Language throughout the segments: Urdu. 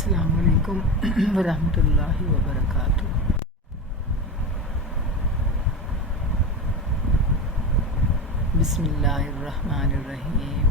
السلام علیکم ورحمۃ اللہ وبرکاتہ۔ بسم اللہ الرحمن الرحیم۔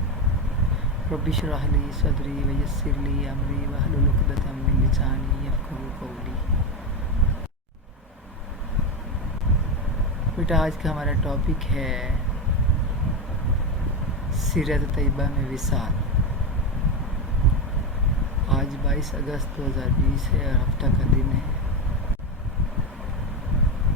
رب اشرح لی صدری ویسر لی امری واحلل عقدۃ من لسانی یفقہوا قولی۔ بیٹا آج کا ہمارا ٹاپک ہے سیرت طیبہ میں وصال۔ آج 22 اگست 2020 ہے اور ہفتہ کا دن ہے۔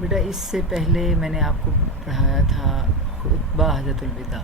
بیٹا اس سے پہلے میں نے آپ کو پڑھایا تھا خطبہ حجۃ الوداع۔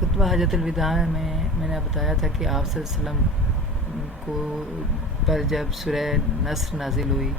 خطبہ حجۃ الوداع میں نے آپ بتایا تھا کہ آپ صلی اللہ علیہ وسلم کو پر جب سورہ نصر نازل ہوئی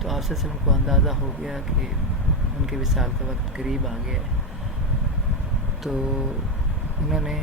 تو آپ صلی اللہ علیہ وسلم کو اندازہ ہو گیا کہ ان کے وصال کا وقت قریب آ گیا ہے، تو انہوں نے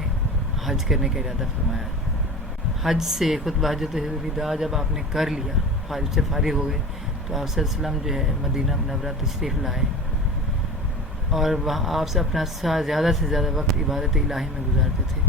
حج کرنے کا ارادہ فرمایا۔ حج سے خطبہ حجۃ الوداع جب آپ نے کر لیا، حج سے فارغ ہو گئے، تو آپ صلی اللہ علیہ وسلم جو ہے مدینہ منورہ تشریف لائے اور وہاں آپ سے اپنا زیادہ سے زیادہ وقت عبادت الہی میں گزارتے تھے۔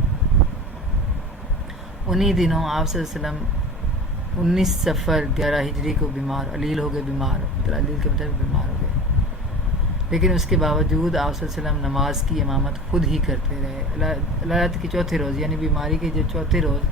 انہی دنوں آپ صلی اللہ علیہ وسلم 19 صفر 11 ہجری کو بیمار علیل ہو گئے، علیل کے مطابق بیمار ہو گئے، لیکن اس کے باوجود آپ صلی اللہ علیہ وسلم نماز کی امامت خود ہی کرتے رہے۔ لالت کی چوتھے روز یعنی بیماری کے جو چوتھے روز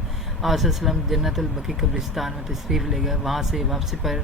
آپ صلی اللہ علیہ وسلم جنت البقیع قبرستان میں تشریف لے گئے۔ وہاں سے واپسی پر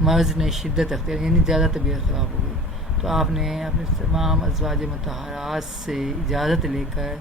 مرض نے شدت اختیار یعنی زیادہ طبیعت خراب ہو گئی، تو آپ نے اپنے تمام ازواج مطہرات سے اجازت لے کر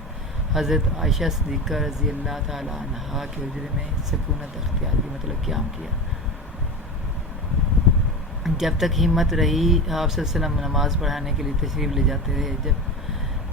حضرت عائشہ صدیقہ رضی اللہ تعالی عنہا کے حجرے میں سکونت اختیار کی، مطلب قیام کیا۔ جب تک ہمت رہی آپ صلی اللہ علیہ وسلم نماز پڑھانے کے لیے تشریف لے جاتے رہے۔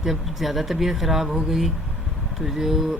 جب زیادہ طبیعت خراب ہو گئی تو جو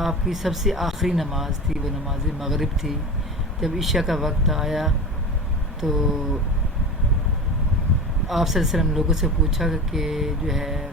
آپ کی سب سے آخری نماز تھی وہ نماز مغرب تھی۔ جب عشاء کا وقت آیا تو آپ صلی اللہ علیہ وسلم لوگوں سے پوچھا کہ جو ہے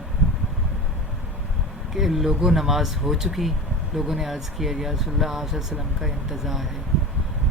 کہ لوگوں نماز ہو چکی۔ لوگوں نے عرض کیا یا رسول اللہ آپ صلی اللہ علیہ وسلم کا انتظار ہے،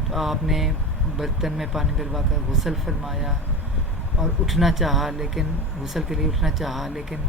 تو آپ نے برتن میں پانی ڈلوا کر غسل فرمایا اور اٹھنا چاہا، لیکن غسل کے لیے اٹھنا چاہا لیکن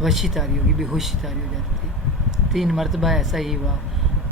غشی طاری ہوگی، بے ہوشی طاری ہو جاتی تھی۔ 3 مرتبہ ایسا ہی ہوا۔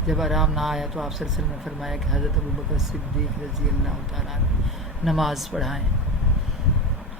جب آرام نہ آیا تو آپ صلی اللہ علیہ وسلم نے فرمایا کہ حضرت ابوبکر صدیق رضی اللہ تعالیٰ عنہ نماز پڑھائیں۔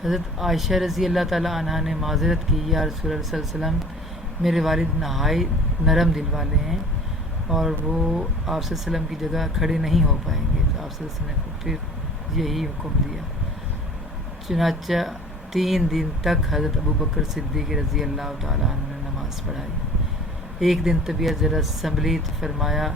حضرت عائشہ رضی اللہ تعالیٰ عنہ نے معذرت کی، یا رسول اللہ صلی اللہ علیہ وسلم میرے والد نہائی نرم دل والے ہیں اور وہ آپ صلی اللہ علیہ وسلم کی جگہ کھڑے نہیں ہو پائیں گے، تو آپ صلی اللہ علیہ وسلم نے پھر یہی حکم دیا۔ چنانچہ 3 دن تک حضرت ابوبکر صدیق رضی اللہ تعالیٰ عنہ نے نماز پڑھائی۔ ایک دن طبیعت ذرا سنبھلی تو فرمایا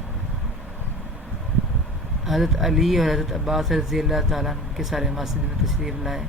حضرت علی اور حضرت عباس رضی اللہ تعالیٰ عنہ کے سارے مسجد میں تشریف لائے۔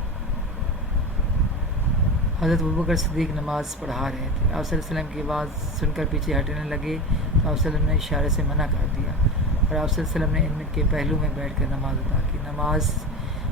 حضرت ابوبکر صدیق نماز پڑھا رہے تھے۔ آپ صلی اللہ علیہ وسلم کی آواز سن کر پیچھے ہٹنے لگے تو آپ صلی اللہ علیہ وسلم نے اشارے سے منع کر دیا اور آپ صلی اللہ علیہ وسلم نے ان کے پہلو میں بیٹھ کر نماز ادا کی۔ نماز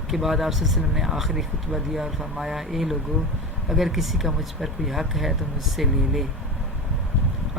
کے بعد آپ صلی اللہ علیہ وسلم نے آخری خطبہ دیا اور فرمایا اے لوگو، اگر کسی کا مجھ پر کوئی حق ہے تو مجھ سے لے لے،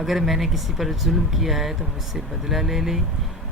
اگر میں نے کسی پر ظلم کیا ہے تو مجھ سے بدلہ لے لے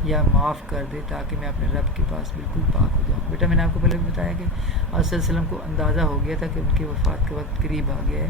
یا معاف کر دے، تاکہ میں اپنے رب کے پاس بالکل پاک ہو جاؤں۔ بیٹا میں نے آپ کو پہلے بھی بتایا کہ آپ صلی اللہ علیہ وسلم کو اندازہ ہو گیا تھا کہ ان کی وفات کا وقت قریب آ گیا ہے،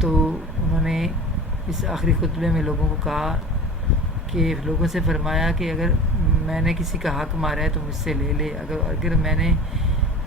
تو انہوں نے اس آخری خطبے میں لوگوں کو کہا کہ لوگوں سے فرمایا کہ اگر میں نے کسی کا حق مارا ہے تو مجھ سے لے لے، اگر میں نے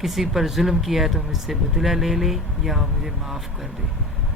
کسی پر ظلم کیا ہے تو مجھ سے بدلہ لے لے یا مجھے معاف کر دے۔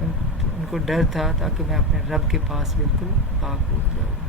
ان کو ڈر تھا تاکہ میں اپنے رب کے پاس بالکل پاک ہو جاؤں۔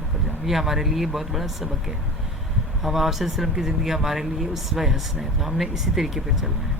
یہ ہمارے لیے بہت بڑا سبق ہے۔ ہم آپ صلی اللہ علیہ وسلم کی زندگی ہمارے لیے اسوہ حسنہ ہے، تو ہم نے اسی طریقے پر چلنا ہے۔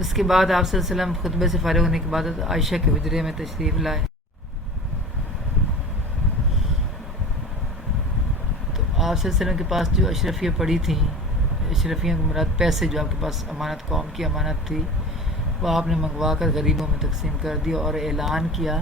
اس کے بعد آپ صلی اللہ علیہ وسلم خطبے سے فارغ ہونے کے بعد عائشہ کے حجرے میں تشریف لائے، تو آپ صلی اللہ علیہ وسلم کے پاس جو اشرفیہ پڑی تھیں، اشرفیہ کو مراد پیسے جو آپ کے پاس امانت، قوم کی امانت تھی، وہ آپ نے منگوا کر غریبوں میں تقسیم کر دی اور اعلان کیا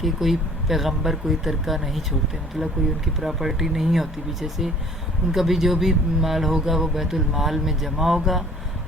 کہ کوئی پیغمبر کوئی ترکہ نہیں چھوڑتے، مطلب کوئی ان کی پراپرٹی نہیں ہوتی پیچھے سے، ان کا بھی جو بھی مال ہوگا وہ بیت المال میں جمع ہوگا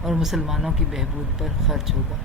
اور مسلمانوں کی بہبود پر خرچ ہوگا۔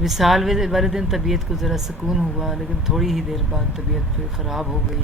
وصال والے دن طبیعت کو ذرا سکون ہوا، لیکن تھوڑی ہی دیر بعد طبیعت پھر خراب ہو گئی،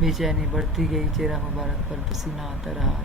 بے چینی بڑھتی گئی، چہرہ مبارک پر پسینہ آتا رہا۔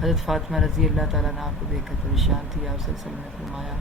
حضرت فاطمہ رضی اللہ تعالیٰ عنہ آپ کو دیکھ کر پریشان تھی۔ آپ صلی اللہ علیہ وسلم نے فرمایا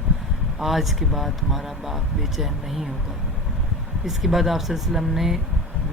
آج کے بعد تمہارا باپ بے چین نہیں ہوگا۔ اس کے بعد آپ صلی اللہ علیہ وسلم نے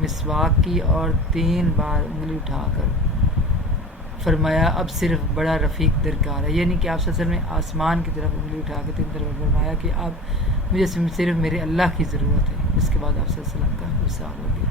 مسواک کی اور 3 بار انگلی اٹھا کر فرمایا اب صرف بڑا رفیق درکار ہے، یعنی کہ آپ صلی اللہ علیہ وسلم نے آسمان کی طرف انگلی اٹھا کے 3 دفعہ فرمایا کہ اب مجھے صرف میرے اللہ کی ضرورت ہے۔ اس کے بعد آپ صلی اللہ علیہ وسلم کا وصال ہو گیا۔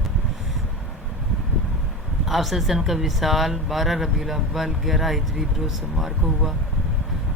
آپ صلی اللہ علیہ وسلم کا وصال 12 ربیع الاول 11 ہجری بروز سوموار کو ہوا۔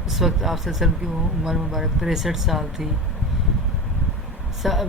اس وقت آپ صلی اللہ علیہ وسلم کی عمر مبارک 63 سال تھی۔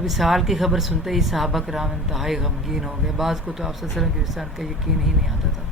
وصال کی خبر سنتے ہی صحابہ کرام انتہائی غمگین ہو گئے۔ بعض کو تو آپ صلی اللہ علیہ وسلم کے وصال کا یقین ہی نہیں آتا تھا۔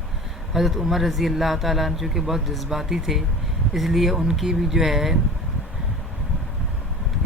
حضرت عمر رضی اللہ تعالیٰ عنہ چونکہ بہت جذباتی تھے، اس لیے ان کی بھی جو ہے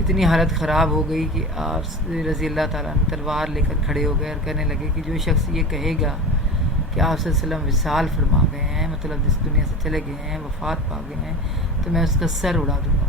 اتنی حالت خراب ہو گئی کہ آپ رضی اللہ تعالیٰ عنہ تلوار لے کر کھڑے ہو گئے اور کہنے لگے کہ جو شخص یہ کہے گا کہ آپ صلی اللہ علیہ وسلم وصال فرما گئے ہیں، مطلب جس دنیا سے چلے گئے ہیں، وفات پا گئے ہیں، تو میں اس کا سر اڑا دوں گا۔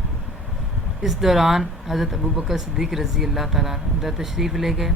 اس دوران حضرت ابوبکر صدیق رضی اللہ تعالیٰ عنہ اندر تشریف لے گئے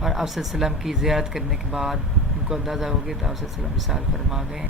اور آپ صلی اللہ علیہ وسلم کی زیارت کرنے کے بعد ان کو اندازہ ہو گیا تو آپ صلی اللہ علیہ وسلم وصال فرما گئے۔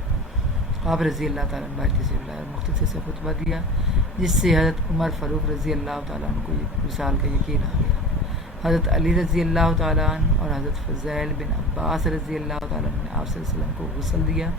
آپ رضی اللہ تعالیٰ عنہ باہر تشریف لائے اور مختصر سے خطبہ دیا، جس سے حضرت عمر فاروق رضی اللہ تعالیٰ عنہ کو وصال کا یقین آ گیا۔ حضرت علی رضی اللہ تعالیٰ عنہ اور حضرت فضیل بن عباس رضی اللہ تعالیٰ عنہ نے آپ صلی اللہ علیہ وسلم کو غسل دیا۔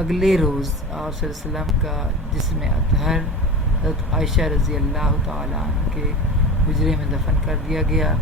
اگلے روز آپ صلی اللہ علیہ وسلم کا جسم اطہر حضرت عائشہ رضی اللہ تعالیٰ عنہ کے حجرے میں دفن کر دیا گیا۔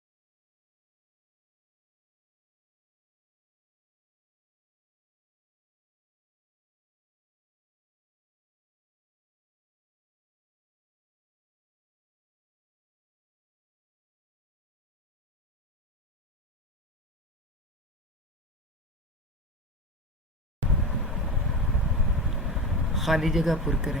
خالی جگہ پر کریں۔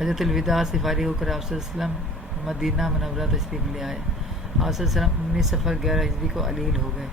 حضرت الوداع سے فارغ ہو کر آپ صلی اللہ علیہ وسلم مدینہ منورہ تشریف لے آئے۔ آپ صلی اللہ علیہ وسلم 19 صفر 11 ہجری کو علیل ہو گئے۔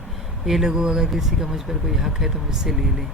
یہ لوگوں اگر کسی کا مجھ پر کوئی حق ہے تو مجھ سے لے لیں۔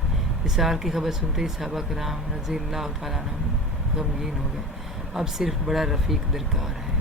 وصال کی خبر سنتے ہی صحابہ کرام رضی اللہ تعالیٰ عنہ غمگین ہو گئے۔ اب صرف بڑا رفیق درکار ہے۔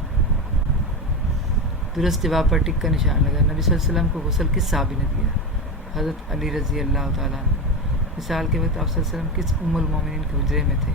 درست جواب پر ٹک کا نشان لگا۔ نبی صلی اللہ علیہ وسلم کو غسل کس صحابی نے دیا؟ حضرت علی رضی اللہ تعالیٰ عنہ۔ وصال کے وقت آپ صلی اللہ علیہ وسلم کس ام المومنین کے حجرے میں تھے؟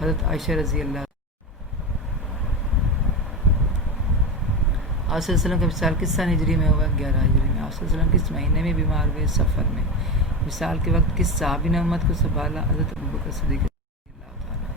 حضرت عائشہ رضی اللہ۔ آپ صلی اللہ علیہ وسلم کا وصال کس سن ہجری میں ہوا؟ 11 ہجری میں۔ آپ صلی اللہ علیہ وسلم کس مہینے میں بیمار ہوئے؟ سفر میں۔ وصال کے وقت کس صحابی نے امت کو سنبھالا؟ حضرت ابوبکر صدیق رضی اللہ تعالیٰ۔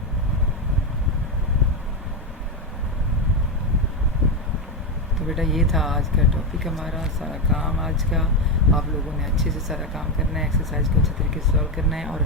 تو بیٹا یہ تھا آج کا ٹاپک ہمارا، سارا کام آج کا آپ لوگوں نے اچھے سے سارا کام کرنا ہے، ایکسرسائز کو اچھے طریقے سے سالو کرنا ہے، اور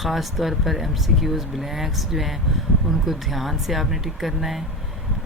خاص طور پر MCQs بلینکس جو ہیں ان کو دھیان سے آپ نے ٹک کرنا ہے۔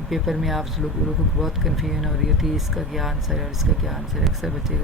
پیپر میں آپ لوگوں کو بہت کنفیوژن ہو رہی ہوتی ہے، اس کا کیا آنسر ہے اور اس کا کیا آنسر ہے۔ اکثر بچے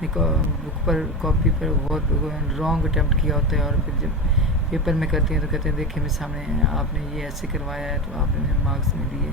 بک پر کاپی پر بہت لوگوں نے رانگ اٹیمپٹ کیا ہوتا ہے، اور پھر جب پیپر میں کرتے ہیں تو کہتے ہیں دیکھیں میں سامنے آپ نے یہ ایسے کروایا ہے تو آپ نے مارکس نہیں دیے۔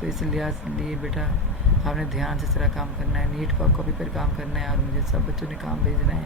تو اس لیے بیٹا آپ نے دھیان سے سارا کام کرنا ہے، نیٹ کا کاپی پر کام کرنا ہے، اور مجھے سب بچوں نے کام بھیجنا ہے۔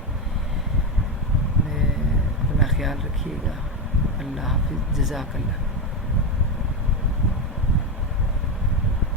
اپنا خیال رکھیے گا۔ اللہ حافظ، جزاک اللہ۔